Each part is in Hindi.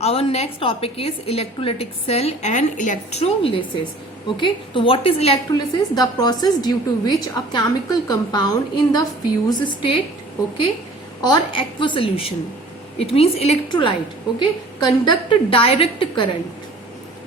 Our next topic is electrolytic cell and electrolysis. Okay, so what is electrolysis? The process due to which a chemical compound in the fused state, okay, or aqueous solution, it means electrolyte, okay, conduct direct current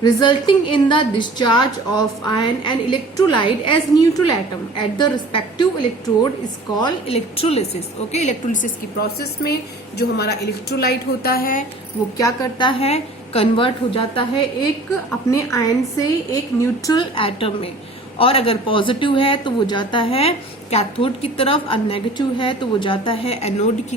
resulting in the discharge of ion and electrolyte as neutral atom at the respective electrode is called electrolysis. Okay, electrolysis की प्रोसेस में जो हमारा इलेक्ट्रोलाइट होता है वो क्या करता है, कन्वर्ट हो जाता है एक अपने आयन से एक न्यूट्रल एटम में, और अगर पॉजिटिव है तो वो जाता है कैथोड की तरफ, और नेगेटिव है तो वो जाता है एनोड की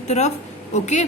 तरफ. ओके,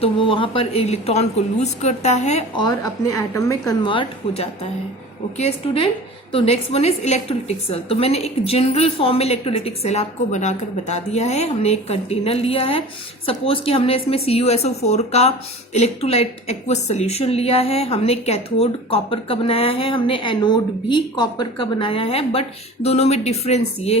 तो वो वहां पर इलेक्ट्रॉन को लूज करता है और अपने एटम में कन्वर्ट हो जाता है. ओके स्टूडेंट, तो next one is electrolytic cell. तो मैंने एक जनरल फॉर्म में इलेक्ट्रोलिटिक सेल आपको बनाकर बता दिया है. हमने एक कंटेनर लिया है, सपोज कि हमने इसमें CuSO4 का इलेक्ट्रोलाइट एक्वस सोल्यूशन लिया है, हमने कैथोड कॉपर का बनाया है, हमने एनोड भी कॉपर का बनाया है, बट दोनों में डिफरेंस ये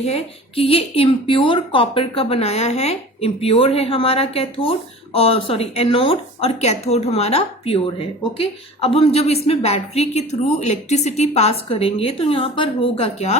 है कि ये इम्प्योर कॉपर का बनाया है, इम्प्योर है हमारा कैथोड, और सॉरी एनोड, और कैथोड हमारा प्योर है. ओके, अब हम जब इसमें बैटरी के थ्रू इलेक्ट्रिसिटी पास करेंगे तो यहाँ पर होगा क्या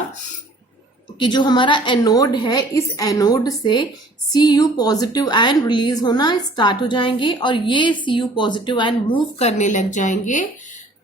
कि जो हमारा एनोड है, इस एनोड से Cu पॉजिटिव आयन रिलीज होना स्टार्ट हो जाएंगे, और ये Cu पॉजिटिव आयन मूव करने लग जाएंगे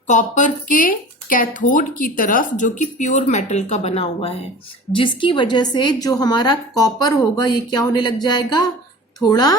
कॉपर के कैथोड की तरफ, जो कि प्योर मेटल का बना हुआ है, जिसकी वजह से जो हमारा कॉपर होगा ये क्या होने लग जाएगा, थोड़ा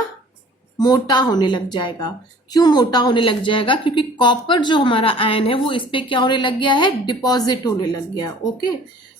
मोटा होने लग जाएगा. क्यों मोटा होने लग जाएगा? क्योंकि कॉपर जो हमारा आयन है वो इस पे क्या होने लग गया है, डिपॉजिट होने लग गया. ओके,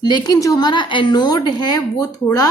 लेकिन जो हमारा एनोड है वो थोड़ा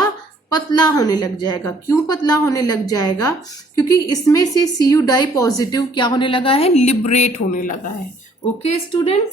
पतला होने लग जाएगा. क्यों पतला होने लग जाएगा? क्योंकि इसमें से Cu डाई पॉजिटिव क्या होने लगा है, लिबरेट होने लगा है. ओके स्टूडेंट,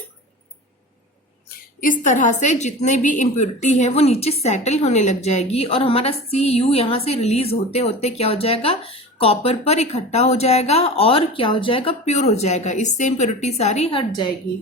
इस तरह से जितने भी इम्प्योरिटी है वो नीचे सेटल होने लग जाएगी, और हमारा Cu यहाँ से रिलीज होते होते क्या हो जाएगा, कॉपर पर इकट्ठा हो जाएगा और क्या हो जाएगा, प्योर हो जाएगा. इससे इम्प्योरिटी सारी हट जाएगी.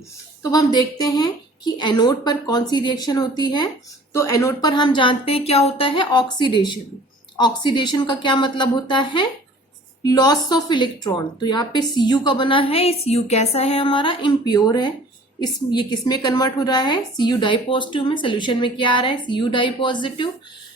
तो हम देखते हैं कि एनोड पर कौन सी रिएक्शन होती है. तो एनोड पर हम जानते हैं क्या होता है, ऑक्सीडेशन. ऑक्सीडेशन का क्या मतलब होता है, लॉस ऑफ इलेक्ट्रॉन. तो यहाँ पे Cu का बना है, Cu कैसा है हमारा, इम्प्योर है. ये किस में कन्वर्ट हो रहा है, Cu डाई पॉजिटिव में. सोल्यूशन में क्या आ रहा है, Cu डाई पॉजिटिव,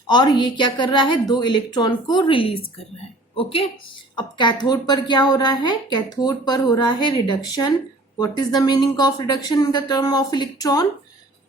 और ये क्या कर रहा है, 2 इलेक्ट्रॉन को रिलीज कर रहा है. ओके, अब कैथोड पर क्या हो रहा है, कैथोड पर हो रहा है reduction. What is the meaning of reduction in the term of electron,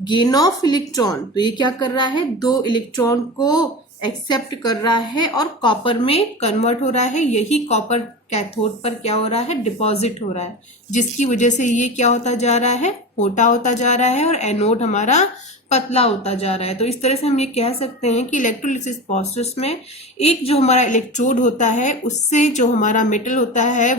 gain of electron. तो ये क्या कर रहा है, 2 इलेक्ट्रॉन को एक्सेप्ट कर रहा है और कॉपर में कन्वर्ट हो रहा है. यही कॉपर कैथोड पर क्या हो रहा है, डिपॉजिट हो रहा है, जिसकी वजह से ये क्या होता जा रहा है, मोटा होता जा रहा है, और एनोड हमारा पतला होता जा रहा है. तो इस तरह से हम ये कह सकते हैं कि इलेक्ट्रोलिसिस प्रोसेस में एक जो हमारा इलेक्ट्रोड होता है उससे जो हमारा मेटल होता है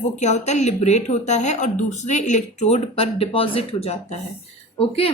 वो क्या होता है, लिबरेट होता है, और दूसरे इलेक्ट्रोड पर डिपॉजिट हो जाता है. ओके,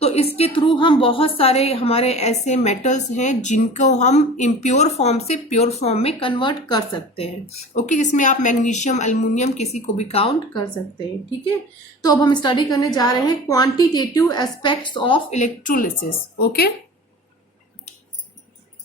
तो इसके थ्रू हम बहुत सारे हमारे ऐसे मेटल्स हैं जिनको हम इम्प्योर फॉर्म से प्योर फॉर्म में कन्वर्ट कर सकते हैं. ओके, जिसमें आप मैग्नीशियम, एल्युमिनियम किसी को भी काउंट कर सकते हैं. ठीक है, तो अब हम स्टडी करने जा रहे हैं quantitative aspects of electrolysis. Okay,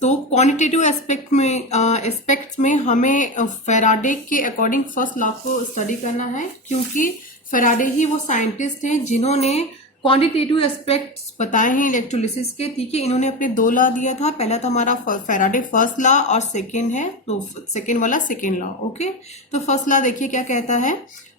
तो क्वांटिटेटिव एस्पेक्ट्स में हमें फेराडे के अकॉर्डिंग फर्स्ट लॉ को स्टडी करना है, क्योंकि फेराडे ही वो साइंटिस्ट हैं जिन्होंने क्वांटिटेटिव एस्पेक्ट्स बताए हैं इलेक्ट्रोलिसिस के. ठीक है, इन्होंने अपने 2 लॉ दिया था. पहला तो हमारा फेराडे फर्स्ट लॉ, और सेकेंड है तो सेकेंड वाला सेकेंड लॉ. ओके, तो फर्स्ट लॉ देखिए क्या कहता है,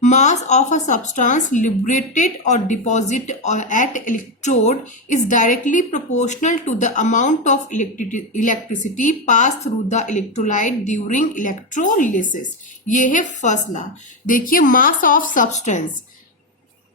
mass of a substance liberated और deposit at electrode is directly proportional to the amount of electricity pass through the electrolyte during electrolysis. ये है फर्स्ट लॉ. देखिए, मास ऑफ सब्सटेंस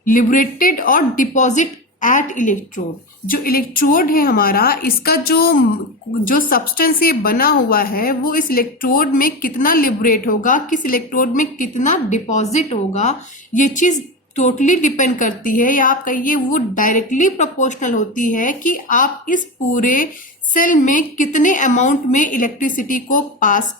लिबरेटेड और डिपॉजिट एट इलेक्ट्रोड. जो इलेक्ट्रोड है हमारा, इसका जो सब्सटेंस ये बना हुआ है वो इस इलेक्ट्रोड में कितना लिबरेट होगा, किस इलेक्ट्रोड में कितना डिपॉजिट होगा, ये चीज टोटली डिपेंड करती है, या आप कहिए वो डायरेक्टली प्रोपोर्शनल होती है कि आप इस पूरे सेल में कितने अमाउंट में इलेक्ट्रिसिटी को पास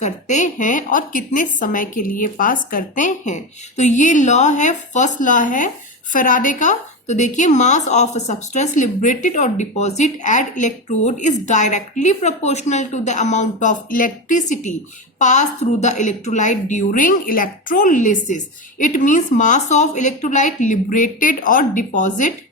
करते हैं और कितने समय के लिए पास करते हैं. तो ये लॉ है, फर्स्ट लॉ है फेराडे का, तो देखिए मास ऑफ सब्सटेंस लिबरेटेड और deposit at electrode is directly proportional to the amount of electricity pass through the electrolyte during electrolysis. It means mass of electrolyte liberated और deposit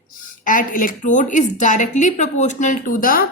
at electrode is directly proportional to the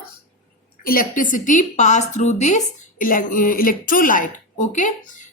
electricity pass through this electrolyte. Okay,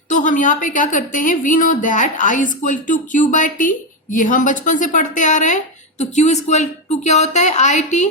तो हम यहाँ पे क्या करते हैं, we know that I is equal to Q by T. ये हम बचपन से पढ़ते आ रहे हैं. तो Q इज इक्वल टू क्या होता है, आई टी.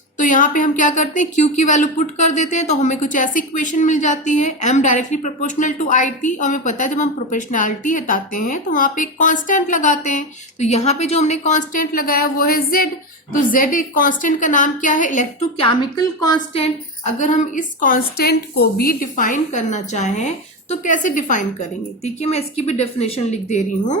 तो यहाँ पे हम क्या करते हैं, Q की वैल्यू पुट कर देते हैं तो हमें कुछ ऐसी इक्वेशन मिल जाती है, M directly proportional to I T. और हमें पता है जब हम प्रोपोर्शनैलिटी हटाते हैं तो वहां पे एक कांस्टेंट लगाते हैं. तो यहाँ पे जो हमने कांस्टेंट लगाया वो है Z. तो Z एक कांस्टेंट का नाम क्या है, इलेक्ट्रोकेमिकल कांस्टेंट. अगर हम इस कांस्टेंट को भी डिफाइन करना चाहें तो कैसे डिफाइन करेंगे. देखिए मैं इसकी भी डेफिनेशन लिख दे रही हूं.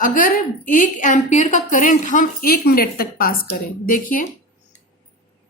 अगर 1 एम्पियर का करंट हम 1 मिनट तक पास करें, देखिए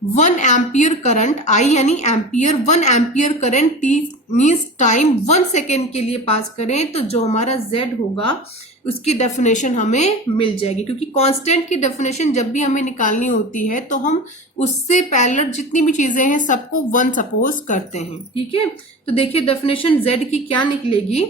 1 एम्पियर करंट I यानी ampere, 1 ampere current T means time 1 second के लिए पास करें तो जो हमारा Z होगा उसकी डेफिनेशन हमें मिल जाएगी. क्योंकि कांस्टेंट की डेफिनेशन जब भी हमें निकालनी होती है तो हम उससे पैरेलल जितनी भी चीजें हैं सबको 1 सपोज करते हैं. ठीक है, तो देखिए डेफिनेशन Z की क्या निकलेगी,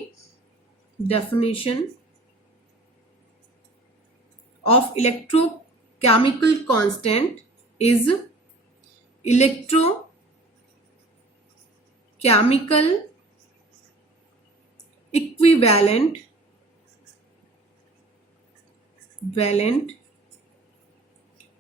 definition of electrochemical constant is electrochemical equivalent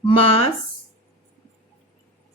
mass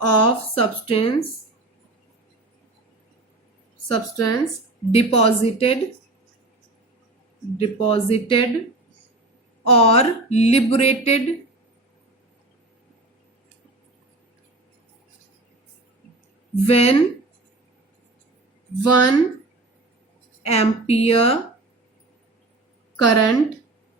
of substance deposited or liberated when 1 ampere current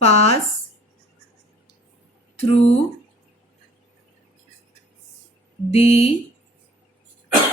pass through the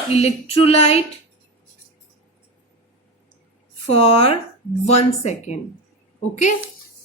electrolyte for 1 second. Okay,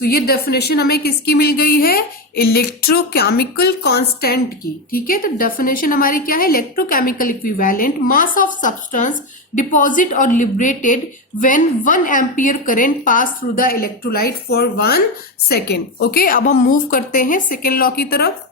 तो ये डेफिनेशन हमें किसकी मिल गई है, इलेक्ट्रोकेमिकल कांस्टेंट की. ठीक है, तो डेफिनेशन हमारी क्या है, electrochemical equivalent mass of substance deposit और liberated when 1 ampere current pass through the electrolyte for 1 second. Okay, अब हम मूव करते हैं सेकेंड लॉ की तरफ.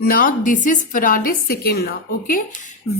Now this is Faraday's second law. Okay,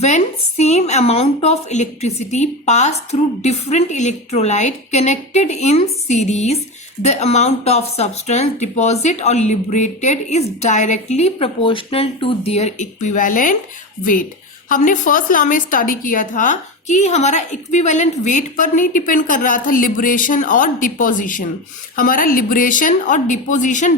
when same amount of electricity pass through different electrolyte connected in series, the amount of substance deposited or liberated is directly proportional to their equivalent weight. हमने फर्स्ट लॉ में स्टडी किया था कि हमारा इक्विवेलेंट वेट पर नहीं डिपेंड कर रहा था लिबरेशन और डिपोजिशन. हमारा लिबरेशन और डिपोजिशन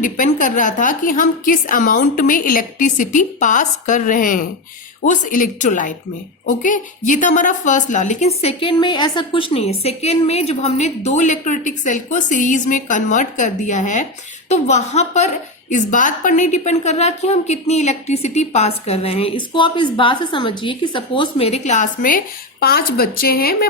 डिपेंड कर रहा था कि हम किस अमाउंट में इलेक्ट्रिसिटी पास कर रहे हैं उस इलेक्ट्रोलाइट में. ओके, ये था हमारा फर्स्ट लॉ. लेकिन सेकेंड में ऐसा कुछ नहीं है. सेकेंड में जब हमने 2 इलेक्ट्रोलाइटिक सेल को सीरीज में कन्वर्ट कर दिया है तो वहां पर इस बात पर नहीं डिपेंड कर रहा कि हम कितनी इलेक्ट्रिसिटी पास कर रहे हैं. इसको आप इस बात से समझिए कि सपोज मेरे क्लास में 5 बच्चे हैं, मैं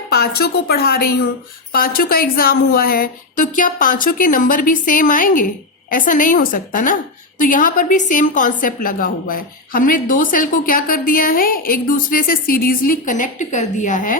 5 को पढ़ा रही हूँ, 5 का एग्जाम हुआ है, तो क्या 5 के नंबर भी सेम आएंगे? ऐसा नहीं हो सकता ना. तो यहाँ पर भी सेम कॉन्सेप्ट लगा हुआ है. हमने 2 सेल को क्या कर दिया है, एक दूसरे से सीरीजली कनेक्ट कर दिया है.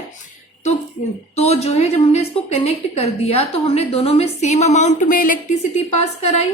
तो जो है जब हमने इसको कनेक्ट कर दिया तो हमने दोनों में सेम अमाउंट में इलेक्ट्रिसिटी पास कराई.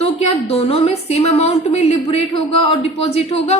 तो क्या दोनों में सेम अमाउंट में लिबरेट होगा और डिपॉजिट होगा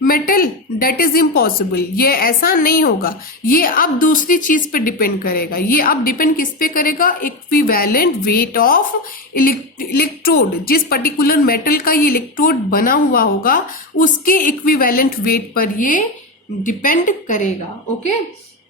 मेटल? That is impossible. ये ऐसा नहीं होगा. ये अब दूसरी चीज पे डिपेंड करेगा. ये अब डिपेंड किस पे करेगा, इक्विवेलेंट वेट ऑफ इलेक्ट्रोड. जिस पर्टिकुलर मेटल का ये इलेक्ट्रोड बना हुआ होगा उसके इक्विवेलेंट वेट पर ये डिपेंड करेगा. ओके,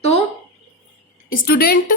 तो स्टूडेंट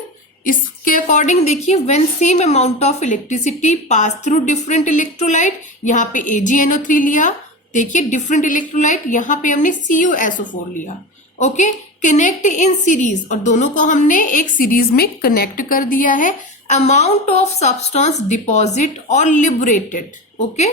इसके अकॉर्डिंग देखिए, when same amount of electricity pass through different electrolyte, यहाँ पे AgNO3 लिया, देखिए डिफरेंट इलेक्ट्रोलाइट, यहाँ पे हमने CuSO4 लिया. ओके, कनेक्ट इन सीरीज, और दोनों को हमने एक सीरीज में कनेक्ट कर दिया है. अमाउंट ऑफ सब्सटेंस डिपॉजिट और लिबरेटेड. ओके,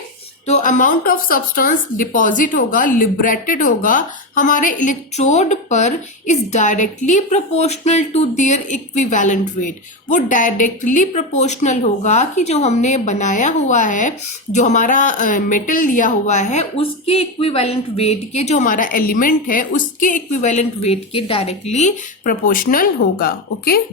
तो अमाउंट ऑफ सब्सटेंस डिपॉजिट होगा, लिबरेटेड होगा हमारे इलेक्ट्रोड पर is directly proportional to their equivalent weight. वो डायरेक्टली प्रोपोर्शनल होगा कि जो हमने बनाया हुआ है, जो हमारा मेटल लिया हुआ है, उसके इक्विवेलेंट वेट के, जो हमारा एलिमेंट है उसके इक्विवेलेंट वेट के डायरेक्टली प्रोपोर्शनल होगा। ओके,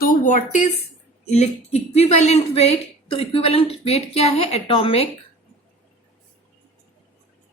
तो व्हाट इज इक्विवेलेंट वेट? तो इक्विवेलेंट वेट क्या है? Atomic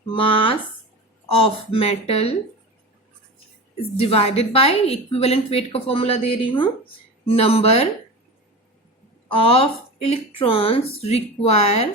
mass of metal is divided by, equivalent weight का फॉर्मूला दे रही हूं, number of electrons require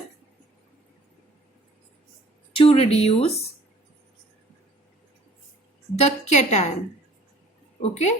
to reduce the cation. Okay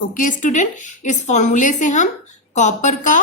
okay student, इस फॉर्मूले से हम कॉपर का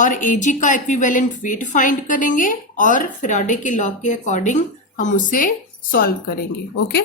और Ag का इक्विवेलेंट वेट फाइंड करेंगे और फैराडे के लॉ के अकॉर्डिंग हम उसे सॉल्व करेंगे। Okay,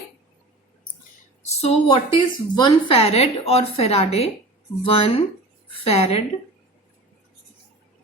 so what is 1 farad और फैराडे? 1 फैरेड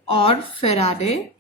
और फैराडे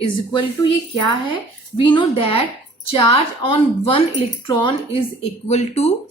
इज इक्वल टू, ये क्या है? We know that charge on 1 electron is equal to,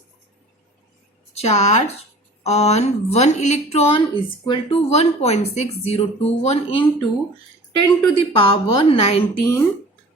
charge on 1 electron is equal to 1.6021 into 10 to the power 19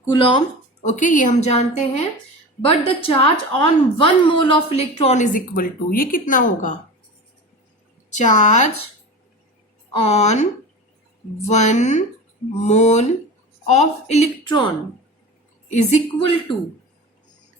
coulomb। Okay, ये हम जानते हैं। But the charge on 1 mole of electron is equal to, ये कितना होगा? Charge on 1 mole of electron is equal to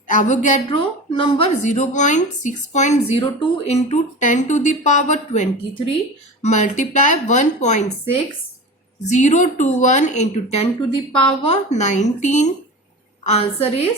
Avogadro number 0.6.02 into 10 to the power 23 multiply 1.6021 into 10 to the power 19। Answer is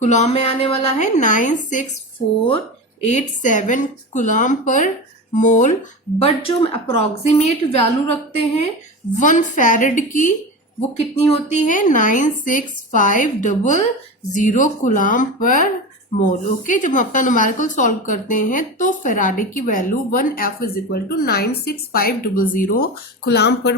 Coulomb में आने वाला है 96487 कुलॉम पर मोल। बट जो हम अप्रोक्सीमेट वैल्यू रखते हैं 1 फैरेड की, वो कितनी होती है? 96500 कुलाम पर मोल। ओके, जब हम अपना न्यूमेरिकल सॉल्व करते हैं तो फैराडे की value 1F is equal to 96500 coulomb per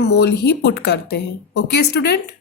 mole ही पुट करते हैं। Okay student.